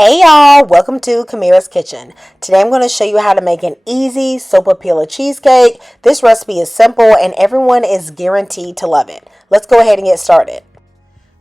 Hey y'all, welcome to Kamira's Kitchen. Today I'm going to show you how to make an easy Sopapilla cheesecake. This recipe is simple and everyone is guaranteed to love it. Let's go ahead and get started.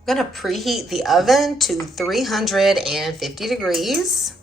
I'm going to preheat the oven to 350 degrees.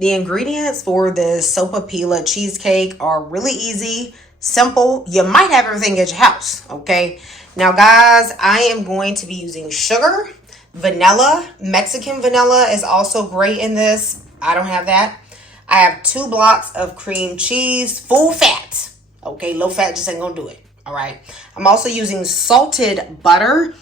The ingredients for this Sopapilla cheesecake are really easy, simple. You might have everything at your house, okay? Now guys, I am going to be using sugar. Vanilla, Mexican vanilla is also great in this. I don't have that. I have 2 blocks of cream cheese, full fat. Okay, low fat just ain't gonna do it. All right. I'm also using salted butter.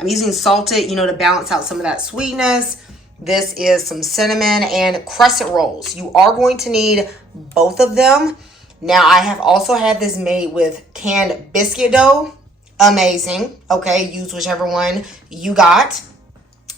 I'm using salted, to balance out some of that sweetness. This is some cinnamon and Crescent Rolls. You are going to need both of them. Now, I have also had this made with canned biscuit dough. Amazing. Okay, use whichever one you got.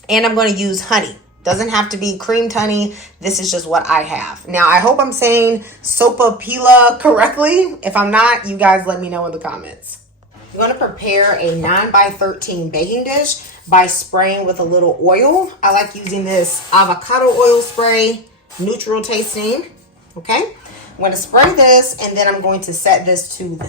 And I'm going to use honey. Doesn't have to be creamed honey. This is just what I have. Now, I hope I'm saying Sopapilla correctly. If I'm not, you guys let me know in the comments. I'm going to prepare a 9x13 baking dish by spraying with a little oil. I like using this avocado oil spray, neutral tasting. Okay, I'm going to spray this and then I'm going to set this to the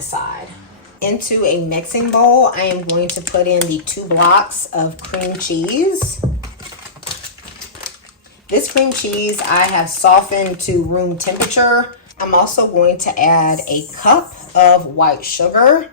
side. Into a mixing bowl, I am going to put in the 2 blocks of cream cheese. This cream cheese I have softened to room temperature. I'm also going to add a cup of white sugar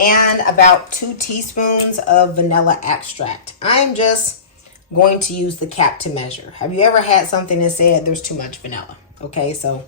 and about 2 teaspoons of vanilla extract. I'm just going to use the cap to measure. Have you ever had something that said there's too much vanilla? Okay, so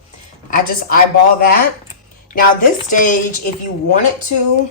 I just eyeball that. Now, this stage, if you wanted to,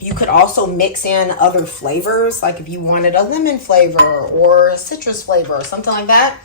you could also mix in other flavors, like if you wanted a lemon flavor or a citrus flavor or something like that.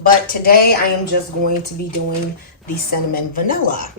But today, I am just going to be doing the cinnamon vanilla.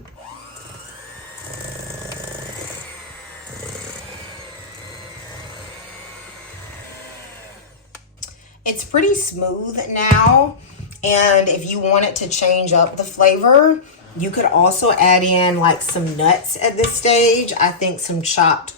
It's pretty smooth now, and if you wanted to change up the flavor, you could also add in like some nuts at this stage. I think some chopped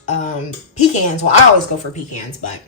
pecans. Well, I always go for pecans, but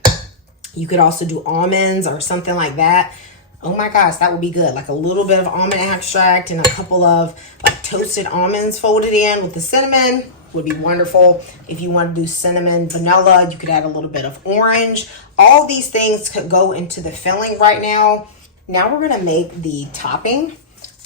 you could also do almonds or something like that. Oh my gosh, that would be good. Like a little bit of almond extract and a couple of like toasted almonds folded in with the cinnamon would be wonderful. If you want to do cinnamon vanilla, you could add a little bit of orange. All these things could go into the filling right now. Now we're going to make the topping.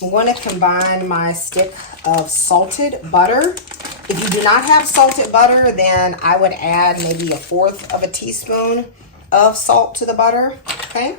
I'm going to combine my stick of salted butter. If you do not have salted butter, then I would add maybe 1/4 of a teaspoon of salt to the butter, okay?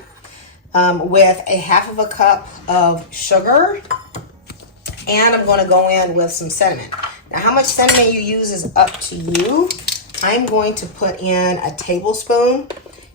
With a 1/2 cup of sugar. And I'm going to go in with some cinnamon. Now, how much cinnamon you use is up to you. I'm going to put in a tablespoon.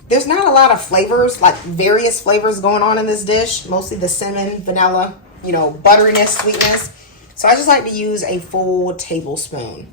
There's not a lot of flavors, like various flavors going on in this dish. Mostly the cinnamon, vanilla, butteriness, sweetness. So I just like to use a full tablespoon.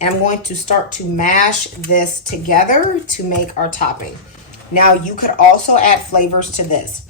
And I'm going to start to mash this together to make our topping. Now you could also add flavors to this.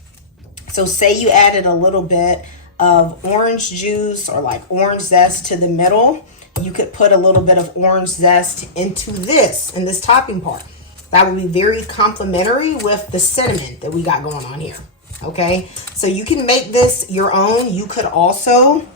So say you added a little bit of orange juice or like orange zest to the middle. You could put a little bit of orange zest into in this topping part. That would be very complimentary with the cinnamon that we got going on here. Okay, so you can make this your own. You could also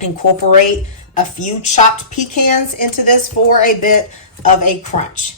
incorporate a few chopped pecans into this for a bit of a crunch.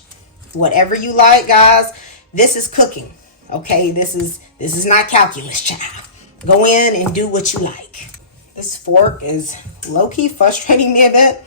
Whatever you like, guys. This is cooking. Okay, this is not calculus, child. Go in and do what you like. This fork is low-key frustrating me a bit.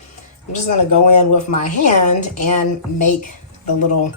I'm just gonna go in with my hand and make the little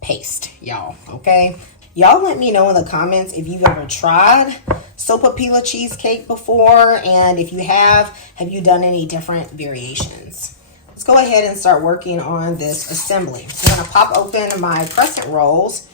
paste, y'all. Okay. Y'all let me know in the comments if you've ever tried Sopapilla cheesecake before, and if you have you done any different variations? Let's go ahead and start working on this assembly. I'm going to pop open my Crescent Rolls,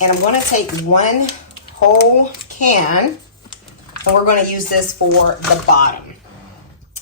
and I'm going to take 1 whole can, and we're going to use this for the bottom.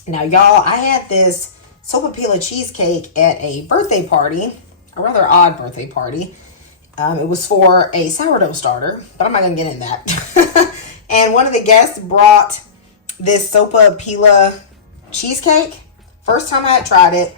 Now, y'all, I had this Sopapilla cheesecake at a birthday party, a rather odd birthday party. It was for a sourdough starter, but I'm not going to get in that. And one of the guests brought this Sopapilla cheesecake. First time I had tried it,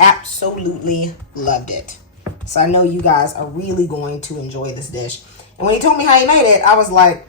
absolutely loved it. So I know you guys are really going to enjoy this dish. And when he told me how he made it, I was like,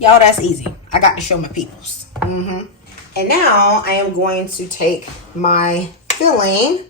Y'all, that's easy. I got to show my peoples. And now I am going to take my filling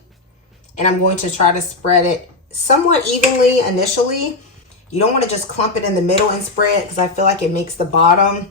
and I'm going to try to spread it somewhat evenly initially. You don't want to just clump it in the middle and spread, because I feel like it makes the bottom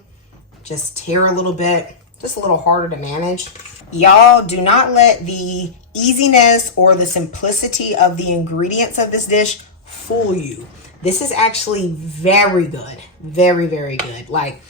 just tear a little bit, just a little harder to manage. Y'all, do not let the easiness or the simplicity of the ingredients of this dish fool you. This is actually very good. Very, very good. Like,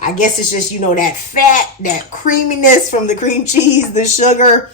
I guess it's just, you know, that fat, that creaminess from the cream cheese, the sugar,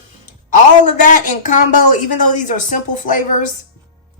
all of that in combo. Even though these are simple flavors,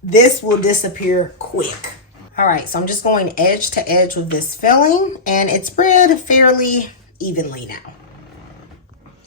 this will disappear quick. All right, so I'm just going edge to edge with this filling, and it's spread fairly evenly now.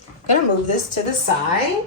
I'm gonna move this to the side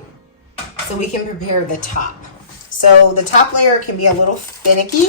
so we can prepare the top. So the top layer can be a little finicky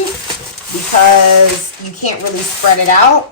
because you can't really spread it out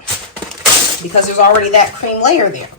because there's already that cream layer there.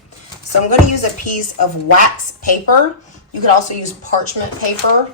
So I'm gonna use a piece of wax paper. You could also use parchment paper.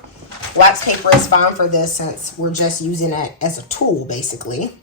Wax paper is fine for this since we're just using it as a tool basically.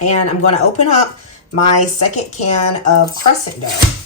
And I'm gonna open up my second can of crescent dough.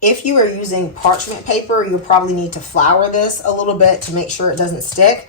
If you are using parchment paper, you'll probably need to flour this a little bit to make sure it doesn't stick,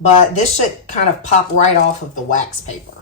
but this should kind of pop right off of the wax paper.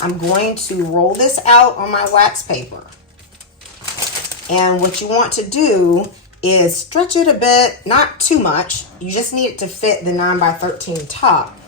I'm going to roll this out on my wax paper. And what you want to do is stretch it a bit, not too much. You just need it to fit the 9x13 top.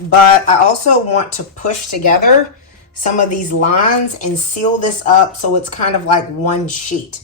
But I also want to push together some of these lines and seal this up so it's kind of like one sheet.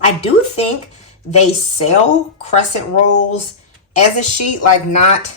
I do think they sell crescent rolls as a sheet, like not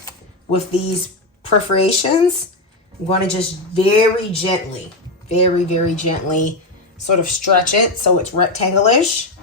with these perforations. I'm going to just very gently, very, very gently sort of stretch it so it's rectangle-ish.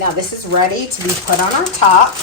Now this is ready to be put on our top.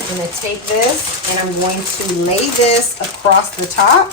I'm going to take this and I'm going to lay this across the top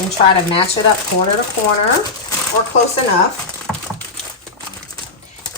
and try to match it up corner to corner or close enough.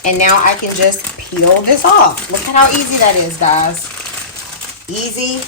And now I can just peel this off. Look at how easy that is, guys. Easy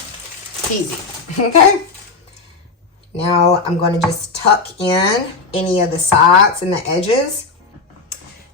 peasy, okay? Now I'm going to just tuck in any of the sides and the edges.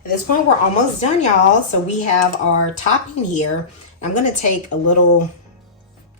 At this point, we're almost done, y'all. So we have our topping here. I'm going to take a little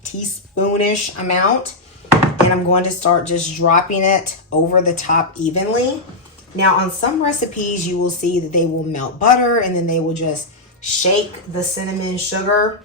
teaspoonish amount and I'm going to start just dropping it over the top evenly. Now on some recipes, you will see that they will melt butter and then they will just shake the cinnamon sugar.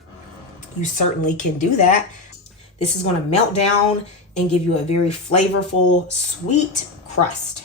You certainly can do that. This is going to melt down and give you a very flavorful, sweet crust.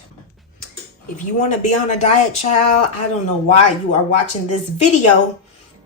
If you want to be on a diet, child, I don't know why you are watching this video,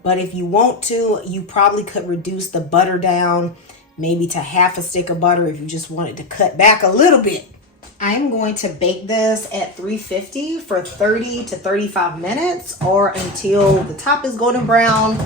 but if you want to, you probably could reduce the butter down maybe to half a stick of butter if you just wanted to cut back a little bit. I'm going to bake this at 350 for 30 to 35 minutes or until the top is golden brown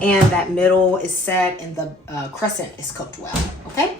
and that middle is set and the crescent is cooked well, okay?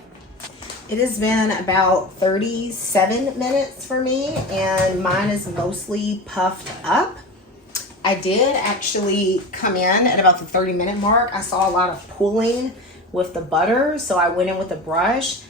It has been about 37 minutes for me and mine is mostly puffed up. I did actually come in at about the 30-minute mark. I saw a lot of pooling with the butter, so I went in with a brush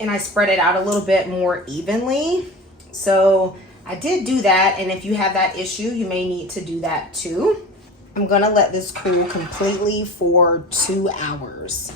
and I spread it out a little bit more evenly. So I did do that, and if you have that issue, you may need to do that too. I'm gonna let this cool completely for 2 hours.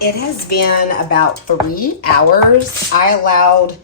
It has been about 3 hours. I allowed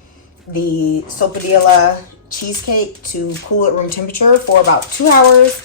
the Sopapilla cheesecake to cool at room temperature for about 2 hours,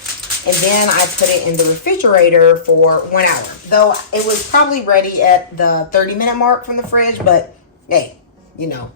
and then I put it in the refrigerator for 1 hour. Though it was probably ready at the 30-minute mark from the fridge, but hey, you know,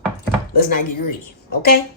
let's not get greedy, okay?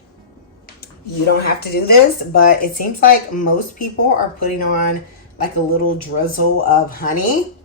You don't have to do this, but it seems like most people are putting on like a little drizzle of honey.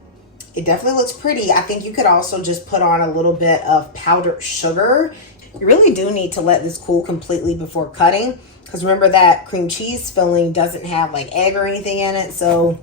It definitely looks pretty. I think you could also just put on a little bit of powdered sugar. You really do need to let this cool completely before cutting, because remember that cream cheese filling doesn't have like egg or anything in it. So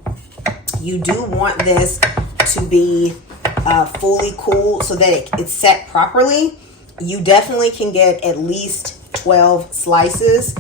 you do want this to be fully cool so that it's set properly. You definitely can get at least 12 slices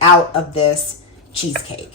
out of this cheesecake.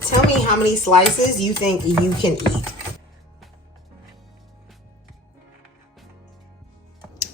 Tell me how many slices you think you can eat.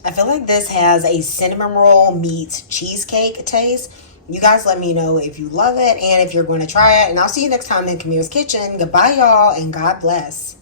I feel like this has a cinnamon roll meets cheesecake taste. You guys let me know if you love it and if you're going to try it. And I'll see you next time in Camille's Kitchen. Goodbye, y'all, and God bless.